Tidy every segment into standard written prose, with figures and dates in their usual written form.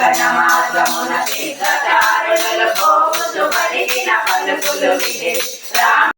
గగన మార్గమున తీర్థచారుణులు పోవచ్చు పలికిన పలుకులు వినే రామ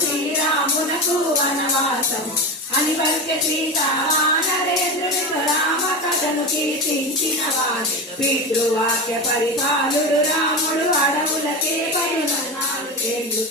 శ్రీరామునకు వనవాసం అని పలికే సీతానరేంద్రుని రామ కథను కీర్తించిన వారి పితృవాక్య పరిపాలుడు రాముడు అడవులకే 14 ఏళ్ళు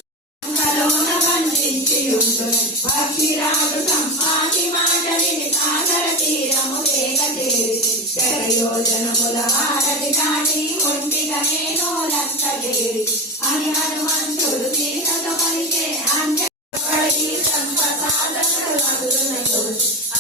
బంధించి ఉండును భక్తిరాడు సంపాతి మాటలిని సాగర తీరము వేగ చేరి జగయోజనముల వారధి దాటి ఒంటిగా నేను లంక చేరి అని హనుమంతుడు సీతతో పలికే అంజలి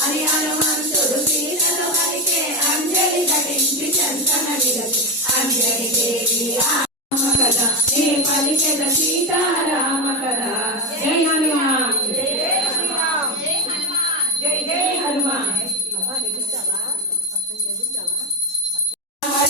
అని హనుమంతుడు సీతతో పలికే అంజలి ఘటించి చందన విరచి అంజలి దేవి రామ కథ నే పలికెద సీతారామ కథ జై హనుమాన్ జై హనుమాన్ జై జై హనుమాన్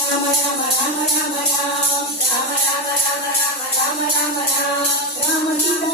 రామ రామ రామ రామ రామ రామ రామ రామ రామ రామ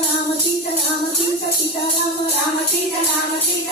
రామ సీత రామ సీత సీత రామ రామ సీత రామ సీత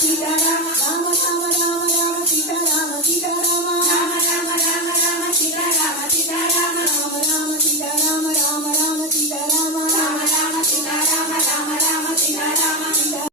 సీత రామ రామ రామ రామ రామ సీత రామ సీత రామ రామ రామ రామ రామ సీత రామ సీత రామ రామ రామ సీత రామ రామ రామ సీత రామ రామ రామ సీత రామ రామ రామ సీత రామ సీత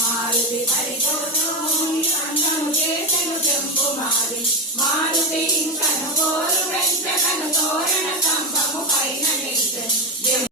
మారుతి అందము చేసను చెంపు మారుతి ఇంకను కోరు వెంచకను తోరణ స్తంభము పైన నిల్చను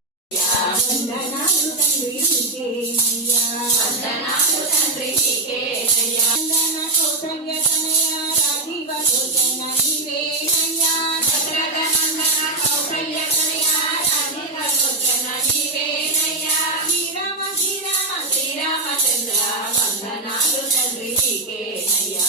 వందనాలు తండ్రి నీకేనయ్యా వందన కౌసల్య తనయ రాజీవ లోచన నీవేనయ్యా భద్రద నందన కౌసల్య తనయ రాజీవ లోచన నీవేనయ్యా శ్రీరామ శ్రీరామ శ్రీరామచంద్ర వందనాలు తండ్రి నీకేనయ్యా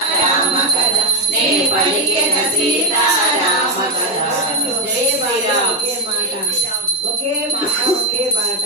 రామ కథ నే పలికెద సీతారామ కథ జై శ్రీరామ్ ఒకే మాట ఒకే పాట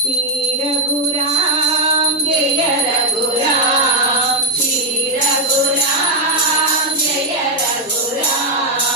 శ్రీ రఘురామ్ జయ రఘురామ్ శ్రీ రఘురామ్ జయ రఘురామ్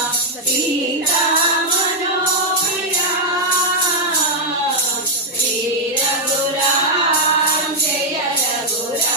సీతామనోహరామ్ శ్రీ రఘురామ్ జయ రఘురామ్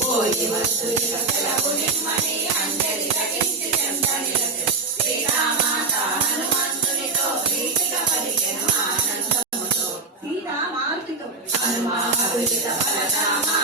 పోయి వస్తుని కలవు నిమ్మని అందరి ఘటించి చెందని శ్రీరామాత హనుమంతునితో ప్రీతిగా పలికెను ఆనందముతో సీతా మారుతితో హనుమానుడిత బలరామా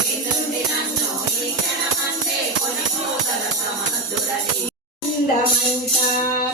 విందుండి నన్ను ఈ క్షణమందే కొనిపోగల సమర్థుడని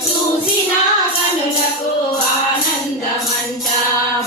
చూసిన కనులకు ఆనందమంట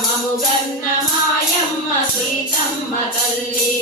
మముగన్న మాయమ్మ సీతమ్మ తల్లి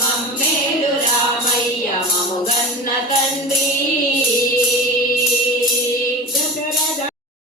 మమ్మేలు రామయ్య మముగన్న తండ్రి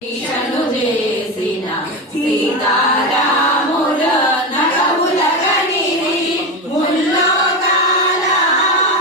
ఈశను చేసిన సీతారాముల నగముల గనిరి ముల్లోకాల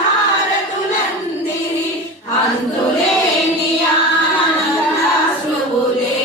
హారతులందిరి అందులేని ఆనందాశ్రువులే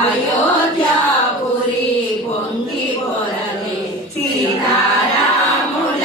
అయోధ్యాపురి పొంగి పొరలే సీతారాముల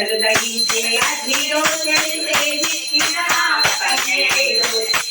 అసలు దహించే అగ్నిలో తెలిసే దిక్కిన రామకన్యయు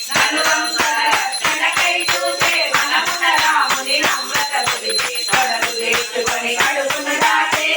నలు వంశల రక్షణకై చూసే మనమున రాముని నమ్రత కొలిచే కడలు తెచ్చుకొని కడుపున దాచే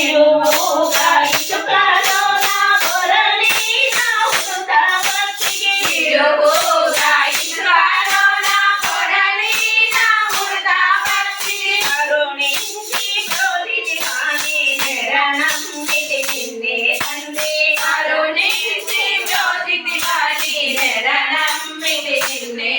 ఇరుముగా ఇసుకలోన పొరలి నా ఉడుత భక్తికి ఇరుముగా ఇసుకలోన పొరలి నా ఉడుత భక్తికి కరుణించి బ్రోదిని వాణి నెరనమ్మితి నిన్నే తండ్రి కరుణించి బ్రోదిని వాణి నెరనమ్మితి నిన్నే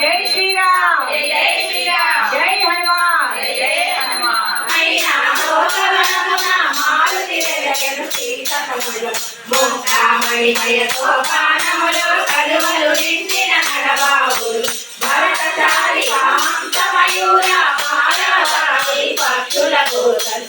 జై శ్రీరామ్ జై జై శ్రీరామ్ జై హనుమాన్ జై జై హనుమాన్ అయినా లోకవనమున మారుతి వెలగెను సీతములు మోక్షమణిమయతో పానములు కలువలు నిండిన నడబాబులు భరతచారి కాంతమయూర మానవాది పక్షుల కోసలు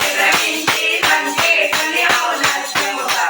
గ్రహించి సంకేతని ఔనత్యముగా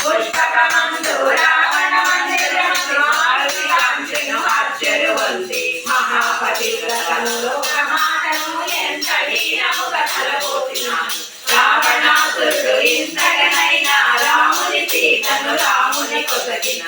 పుష్పకమందు రావణ మందిరమందు మారుతి కాంచెను ఆశ్చర్యవంతి మహాపతివ్రతములో ప్రమాదము ఎంత హీనముగా తలపోసినాను రావణాసురుడు ఇంతగనైనా రాముని సీతను రాముని కొసగిన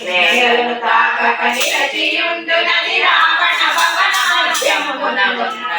నేలను తాకక నిరచియుండునని రావణ భవనాద్యమునమున్న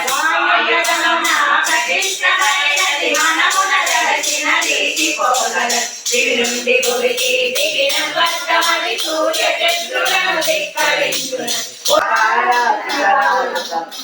వాయుగణమున ప్రతిష్టమైనది మనమున జలచిన రీతి పోగల దివినుండి భువికి దిగిన స్వర్గమది సూర్య చంద్రులను ధిక్కరించున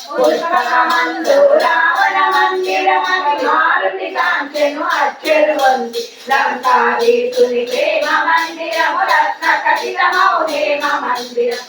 పుష్పకమందు రావణ మందిరమది మారుతి కాంచెను అచ్చరువంతి లంకాదీసుని ప్రేమ మందిరము రత్న ఖచ్చితమౌ హేమ మందిరం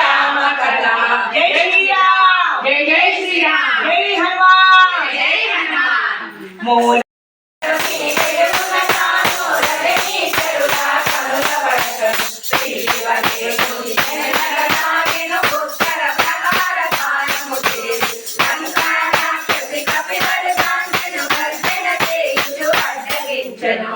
రామ కథ జై శ్రీరామ్ జై జై శ్రీరామ్ జై హనుమాన్ జై హనుమాన్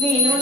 నిను